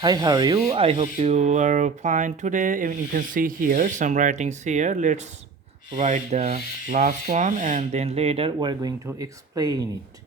Hi, how are you? I hope you are fine today. Even you can see here some writings here. Let's write the last one and then later we're going to explain it.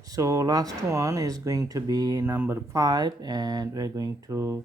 So last one is going to be number 5 and we're going to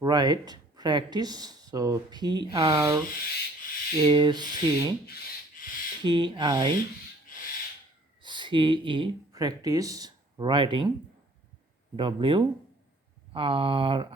write practice. So PRACTICE practice writing, and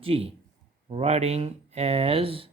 G, writing as.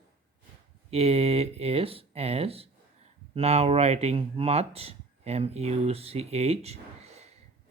Now writing much, much,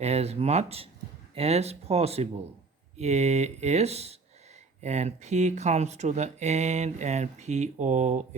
as much as possible, is, and P comes to the end, and POSSIBLE.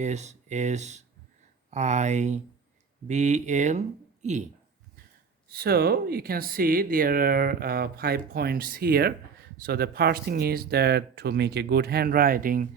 So you can see there are 5 points here. So the first thing is that to make a good handwriting,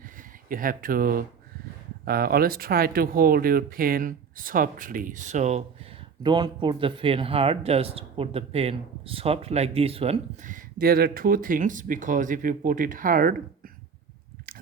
you have to always try to hold your pen softly. So don't put the pen hard, just put the pen soft like this one. There are two things, because if you put it hard,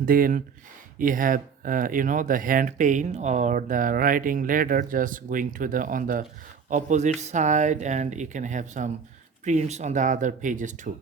then you have the hand pain or the writing ladder just going to the on the opposite side, and you can have some prints on the other pages too.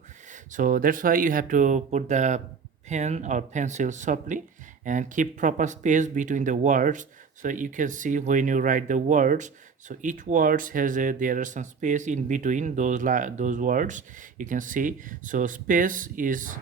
So that's why you have to put the pen or pencil softly and keep proper space between the words, so you can see when you write the words, so each words has a there are some space in between those words, you can see. So space is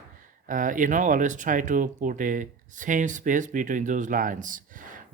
always try to put a same space between those lines.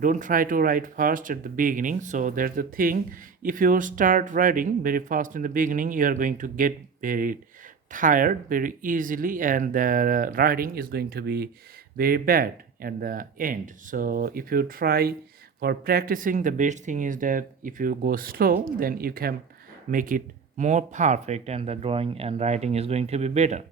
Don't try to write fast at the beginning. So that's the thing, if you start writing very fast in the beginning, you are going to get very tired very easily, and the writing is going to be very bad at the end. So if you try for practicing, the best thing is that if you go slow, then you can make it more perfect, and the drawing and writing is going to be better.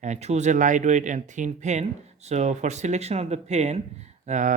And choose a lightweight and thin pen. So for selection of the pen,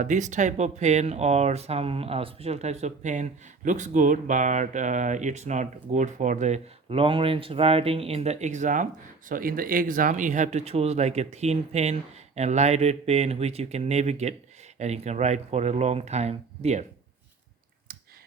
this type of pen or some special types of pen looks good, but it's not good for the long range writing in the exam. So in the exam you have to choose like a thin pen and lightweight pen which you can navigate, and you can write for a long time there,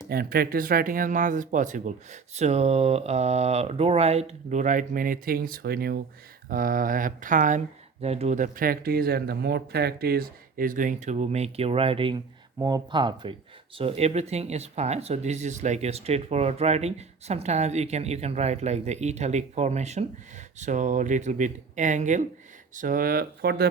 and practice writing as much as possible. So do write many things when you have time. Then do the practice, and the more practice is going to make your writing more perfect. So everything is fine. So this is like a straightforward writing. Sometimes you can write like the italic formation, so little bit angle. So for the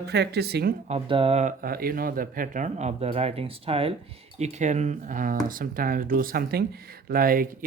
practicing of the the pattern of the writing style, you can sometimes do something like,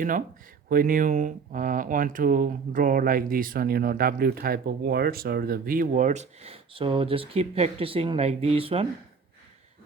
when you want to draw like this one, W type of words or the V words. So just keep practicing like this one.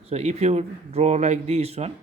So if you draw like this one,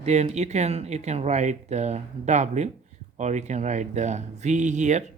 then you can write the W, or you can write the V here.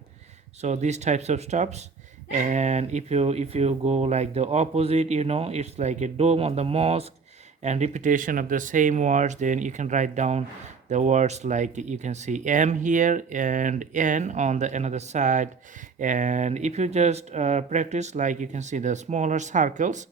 So these types of stuffs. And if you go like the opposite, it's like a dome on the mosque, and repetition of the same words, then you can write down the words like you can see M here and N on the another side. And if you just practice, like you can see the smaller circles,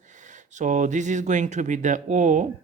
so this is going to be the O.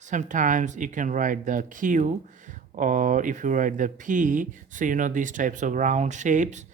Sometimes you can write the Q, or if you write the P, so these types of round shapes.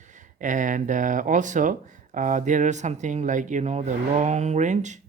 And also there are something like the long range,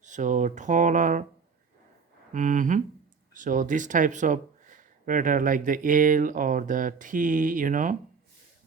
so taller. So these types of letter like the L or the T,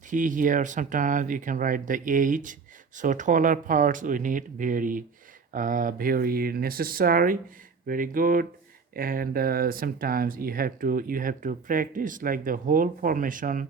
T here. Sometimes you can write the H. So taller parts we need, very necessary, very good. And sometimes you have to practice like the whole formation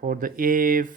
for the F.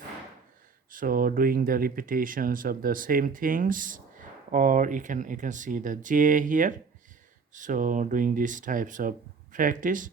So doing the repetitions of the same things, or you can see the J here. So doing these types of practice.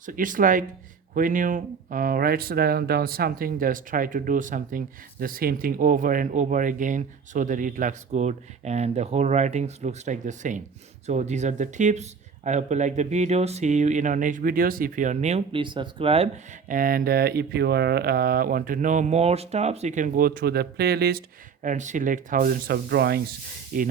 So it's like when you write down something, just try to do something the same thing over and over again, so that it looks good and the whole writings looks like the same. So these are the tips I hope you like the video. See you in our next videos. If you are new, please subscribe. And if you are want to know more stuffs, you can go through the playlist and select thousands of drawings in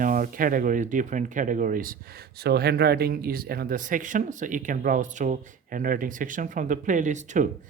our categories, different categories. So handwriting is another section, so you can browse through handwriting section from the playlist too.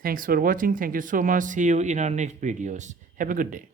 Thanks for watching. Thank you so much. See you in our next videos. Have a good day.